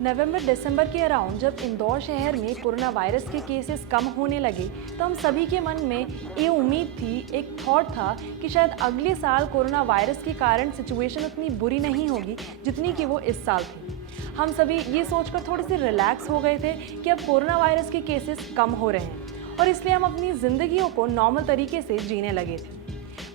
नवंबर दिसंबर के अराउंड जब इंदौर शहर में कोरोना वायरस के केसेस कम होने लगे तो हम सभी के मन में ये उम्मीद थी, एक थॉट था कि शायद अगले साल कोरोना वायरस के कारण सिचुएशन उतनी बुरी नहीं होगी जितनी कि वो इस साल थी। हम सभी ये सोचकर थोड़े से रिलैक्स हो गए थे कि अब कोरोना वायरस के केसेस कम हो रहे हैं और इसलिए हम अपनी ज़िंदगियों को नॉर्मल तरीके से जीने लगे थे।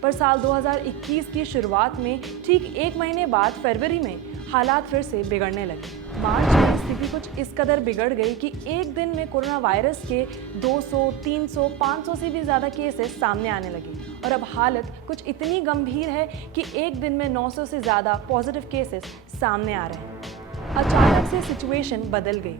पर साल 2021 की शुरुआत में ठीक एक महीने बाद फरवरी में हालात फिर से बिगड़ने लगे। मार्च में स्थिति कुछ इस कदर बिगड़ गई कि एक दिन में कोरोना वायरस के 200, 300, 500 से भी ज़्यादा केसेस सामने आने लगे और अब हालत कुछ इतनी गंभीर है कि एक दिन में 900 से ज़्यादा पॉजिटिव केसेस सामने आ रहे हैं। अचानक से सिचुएशन बदल गई।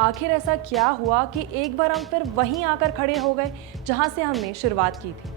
आखिर ऐसा क्या हुआ कि एक बार हम फिर वहीं आकर खड़े हो गए जहां से हमने शुरुआत की थी?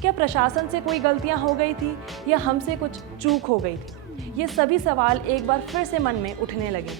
क्या प्रशासन से कोई गलतियां हो गई थी या हमसे कुछ चूक हो गई थी? ये सभी सवाल एक बार फिर से मन में उठने लगे।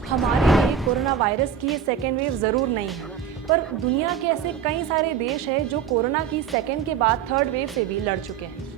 हमारे लिए कोरोना वायरस की ये सेकेंड वेव ज़रूर नहीं है, पर दुनिया के ऐसे कई सारे देश हैं जो कोरोना की सेकेंड के बाद थर्ड वेव से भी लड़ चुके हैं।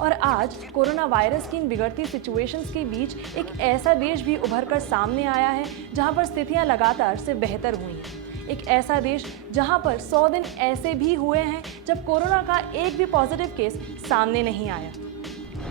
और आज कोरोना वायरस की इन बिगड़ती सिचुएशंस के बीच एक ऐसा देश भी उभर कर सामने आया है जहां पर स्थितियां लगातार से बेहतर हुई हैं। एक ऐसा देश जहां पर 100 दिन ऐसे भी हुए हैं जब कोरोना का एक भी पॉजिटिव केस सामने नहीं आया।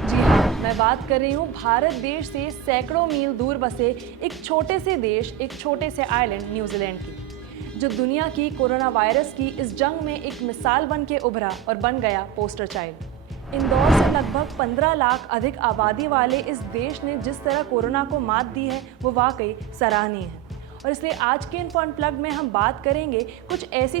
जी हाँ, मैं बात कर रही हूँ भारत देश से सैकड़ों मील दूर बसे एक छोटे से देश, एक छोटे से आइलैंड न्यूजीलैंड की, जो दुनिया की कोरोना वायरस की इस जंग में एक मिसाल बन के उभरा और बन गया पोस्टर चाइल्ड। इंदौर से लगभग 15 लाख अधिक आबादी वाले इस देश ने जिस तरह कोरोना को मात दी है वो वाकई सराहनीय है। और इसलिए आज के इन्फो अनप्लग्ड में हम बात करेंगे कुछ ऐसी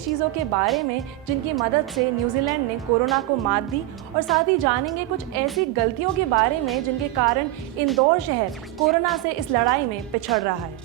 चीज़ों के बारे में जिनकी मदद से न्यूजीलैंड ने कोरोना को मात दी, और साथ ही जानेंगे कुछ ऐसी गलतियों के बारे में जिनके कारण इंदौर शहर कोरोना से इस लड़ाई में पिछड़ रहा है।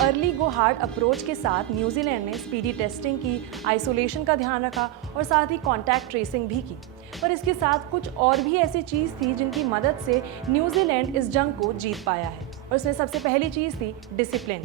अर्ली गो हार्ड अप्रोच के साथ न्यूजीलैंड ने स्पीडी टेस्टिंग की, आइसोलेशन का ध्यान रखा और साथ ही कॉन्टैक्ट ट्रेसिंग भी की। पर इसके साथ कुछ और भी ऐसी चीज़ थी जिनकी मदद से न्यूजीलैंड इस जंग को जीत पाया है, और उसमें सबसे पहली चीज़ थी डिसिप्लिन।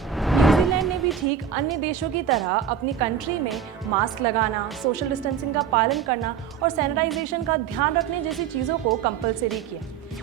न्यूजीलैंड ने भी ठीक अन्य देशों की तरह अपनी कंट्री में मास्क लगाना, सोशल डिस्टेंसिंग का पालन करना और सैनिटाइजेशन का ध्यान रखने जैसी चीज़ों को कंपलसरी किया।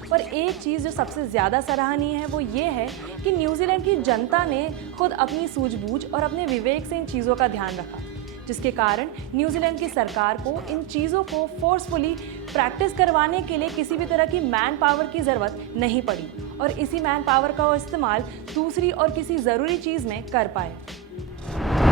पर एक चीज़ जो सबसे ज़्यादा सराहनीय है वो ये है कि न्यूजीलैंड की जनता ने खुद अपनी सूझबूझ और अपने विवेक से इन चीज़ों का ध्यान रखा, जिसके कारण न्यूजीलैंड की सरकार को इन चीज़ों को फोर्सफुली प्रैक्टिस करवाने के लिए किसी भी तरह की मैन पावर की ज़रूरत नहीं पड़ी, और इसी मैन पावर का इस्तेमाल दूसरी और किसी ज़रूरी चीज़ में कर पाए।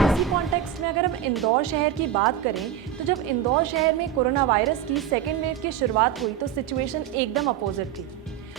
इसी कॉन्टेक्स्ट में अगर हम इंदौर शहर की बात करें तो जब इंदौर शहर में कोरोना वायरस की सेकेंड वेव की शुरुआत हुई तो सिचुएशन एकदम अपोजिट थी।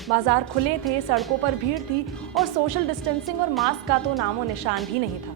बाजार खुले थे, सड़कों पर भीड़ थी और सोशल डिस्टेंसिंग और मास्क का तो नामो निशान भी नहीं था।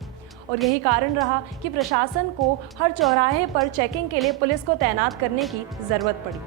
और यही कारण रहा कि प्रशासन को हर चौराहे पर चेकिंग के लिए पुलिस को तैनात करने की ज़रूरत पड़ी।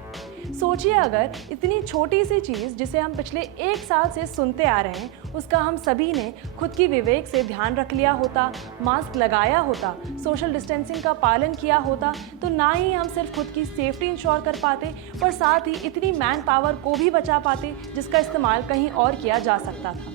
सोचिए, अगर इतनी छोटी सी चीज़ जिसे हम पिछले एक साल से सुनते आ रहे हैं उसका हम सभी ने खुद की विवेक से ध्यान रख लिया होता, मास्क लगाया होता, सोशल डिस्टेंसिंग का पालन किया होता, तो ना ही हम सिर्फ खुद की सेफ्टी इंश्योर कर पाते पर साथ ही इतनी मैन पावर को भी बचा पाते जिसका इस्तेमाल कहीं और किया जा सकता था।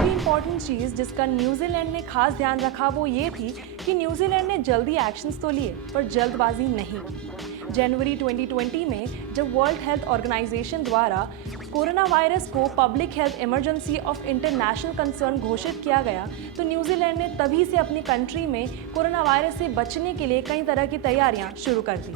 इंपॉर्टेंट चीज़ जिसका न्यूजीलैंड ने खास ध्यान रखा वो ये थी कि न्यूजीलैंड ने जल्दी एक्शंस तो लिए पर जल्दबाजी नहीं की। जनवरी 2020 में जब वर्ल्ड हेल्थ ऑर्गेनाइजेशन द्वारा कोरोना वायरस को public health emergency of international concern घोषित किया गया तो न्यूजीलैंड ने तभी से अपनी कंट्री में कोरोना वायरस से बचने के लिए कई तरह की तैयारियां शुरू कर दी।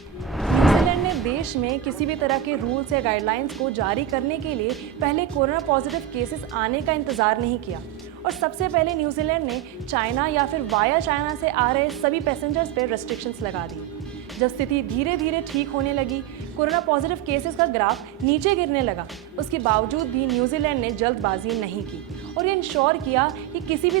न्यूजीलैंड ने देश में किसी भी तरह के रूल्स या गाइडलाइंस को जारी करने के लिए पहले कोरोना पॉजिटिव केसेस आने का इंतज़ार नहीं किया, और सबसे पहले न्यूजीलैंड ने चाइना या फिर वाया चाइना से आ रहे सभी पैसेंजर्स पर रेस्ट्रिक्शंस लगा दी। जब स्थिति धीरे धीरे ठीक होने लगी, कोरोना पॉजिटिव केसेस का ग्राफ नीचे गिरने लगा, उसके बावजूद भी न्यूजीलैंड ने जल्दबाजी नहीं की और ये इंश्योर किया कि किसी भी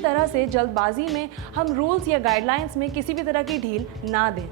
तरह से जल्दबाजी में हम रूल्स या गाइडलाइंस में किसी भी तरह की ढील ना दें।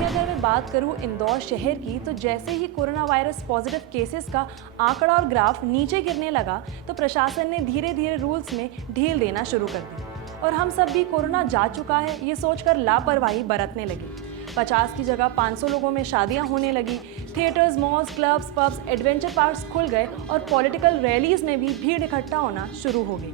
अगर मैं बात करूं इंदौर शहर की, तो जैसे ही कोरोना वायरस पॉजिटिव केसेस का आंकड़ा और ग्राफ नीचे गिरने लगा तो प्रशासन ने धीरे धीरे रूल्स में ढील देना शुरू कर दी, और हम सब भी कोरोना जा चुका है ये सोचकर लापरवाही बरतने लगे। 50 की जगह 500 लोगों में शादियां होने लगी, theatres, malls, clubs, pubs, adventure parks खुल गए और पॉलिटिकल रैलीज में भी भीड़ इकट्ठा होना शुरू हो गई।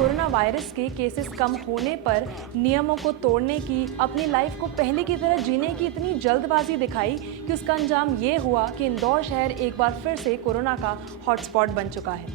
कोरोना वायरस के केसेस कम होने पर नियमों को तोड़ने की, अपनी लाइफ को पहले की तरह जीने की इतनी जल्दबाजी दिखाई कि उसका अंजाम ये हुआ कि इंदौर शहर एक बार फिर से कोरोना का हॉटस्पॉट बन चुका है।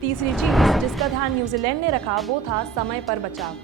तीसरी चीज़ जिसका ध्यान न्यूजीलैंड ने रखा वो था समय पर बचाव।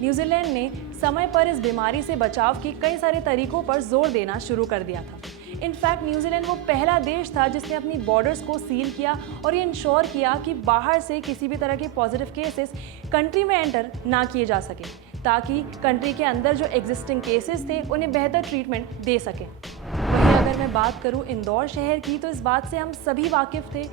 न्यूजीलैंड ने समय पर इस बीमारी से बचाव के कई सारे तरीकों पर जोर देना शुरू कर दिया था। इनफैक्ट न्यूजीलैंड वो पहला देश था जिसने अपनी बॉर्डर्स को सील किया और ये इंश्योर किया कि बाहर से किसी भी तरह के पॉजिटिव केसेस कंट्री में एंटर ना किए जा सके, ताकि कंट्री के अंदर जो एग्जिस्टिंग केसेस थे उन्हें बेहतर ट्रीटमेंट दे सकें। वहीं अगर मैं बात करूं इंदौर शहर की, तो इस बात से हम सभी वाकिफ़ थे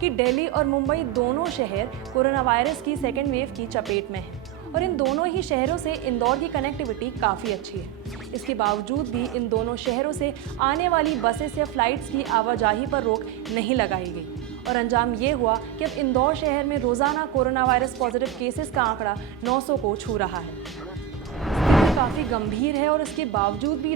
कि दिल्ली और मुंबई दोनों शहर कोरोना वायरस की सेकेंड वेव की चपेट में हैं और इन दोनों ही शहरों से इंदौर की कनेक्टिविटी काफ़ी अच्छी है। इसके बावजूद भी इन दोनों शहरों से आने वाली बसेस या फ्लाइट्स की आवाजाही पर रोक नहीं लगाई गई और अंजाम ये हुआ कि अब इंदौर शहर में रोज़ाना कोरोना वायरस पॉजिटिव केसेस का आंकड़ा 900 को छू रहा है। स्थिति काफ़ी गंभीर है और इसके बावजूद भी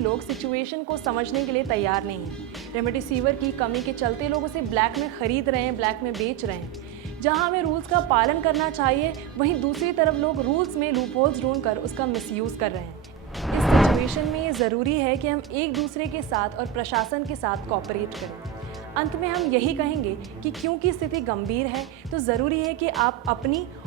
लोग सिचुएशन को समझने के लिए तैयार नहीं हैं। रेमडेसिविर की कमी के चलते लोग उसे ब्लैक में खरीद रहे हैं, ब्लैक में बेच रहे हैं। जहां हमें रूल्स का पालन करना चाहिए, वहीं दूसरी तरफ लोग रूल्स में लूपहोल्स ढूंढकर उसका मिसयूज़ कर रहे हैं। इस सिचुएशन में ये ज़रूरी है कि हम एक दूसरे के साथ और प्रशासन के साथ कोऑपरेट करें। अंत में हम यही कहेंगे कि क्योंकि स्थिति गंभीर है तो ज़रूरी है कि आप अपनी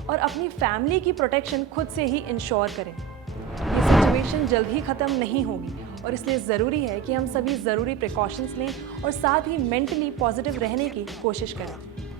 और अपनी फैमिली की प्रोटेक्शन खुद से ही इंश्योर करें। ये सिचुएशन जल्द ही ख़त्म नहीं होगी और इसलिए ज़रूरी है कि हम सभी ज़रूरी प्रिकॉशंस लें और साथ ही मेंटली पॉजिटिव रहने की कोशिश करें।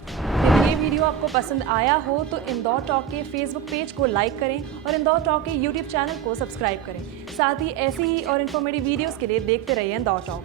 यदि ये वीडियो आपको पसंद आया हो तो इंदौर टॉक के फेसबुक पेज को लाइक करें और इंदौर टॉक के यूट्यूब चैनल को सब्सक्राइब करें। साथ ही ऐसी ही और इन्फॉर्मेटिव वीडियोस के लिए देखते रहिए इंदौर टॉक।